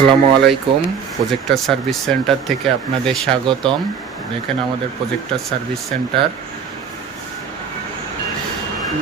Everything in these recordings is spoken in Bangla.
আসসালামু আলাইকুম। প্রজেক্টর সার্ভিস সেন্টার থেকে আপনাদের স্বাগতম। দেখেন আমাদের প্রজেক্টর সার্ভিস সেন্টার,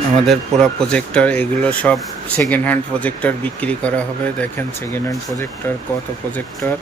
আমাদের পুরো প্রজেক্টর এগুলো সব সেকেন্ড হ্যান্ড প্রজেক্টর বিক্রি করা হবে। দেখেন সেকেন্ড হ্যান্ড প্রজেক্টর, কত প্রজেক্টর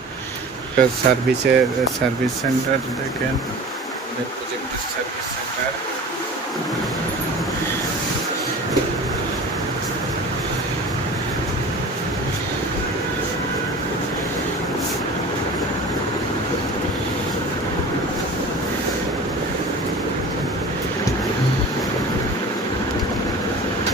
সার্ভিস সেন্টার। দেখেন আমাদের প্রজেক্টর সার্ভিস সেন্টার।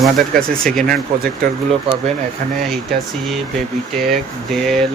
আমাদের কাছে সেকেন্ড হ্যান্ড প্রজেক্টরগুলো পাবেন এখানে। হিটাচি, বেবিটেক, ডেল,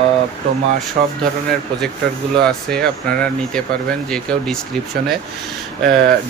অপটোমা সব ধরনের প্রজেক্টরগুলো আছে, আপনারা নিতে পারবেন। যে কেউ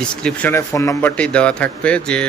ডিসক্রিপশনে ফোন নম্বরটি দেওয়া থাকবে, যে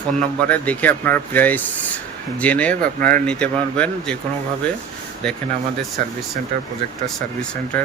ফোন নম্বরে দেখে আপনারা প্রাইস জেনে আপনারা নিতে পারবেন যে কোনোভাবে। দেখেন আমাদের service centre, projector service centre.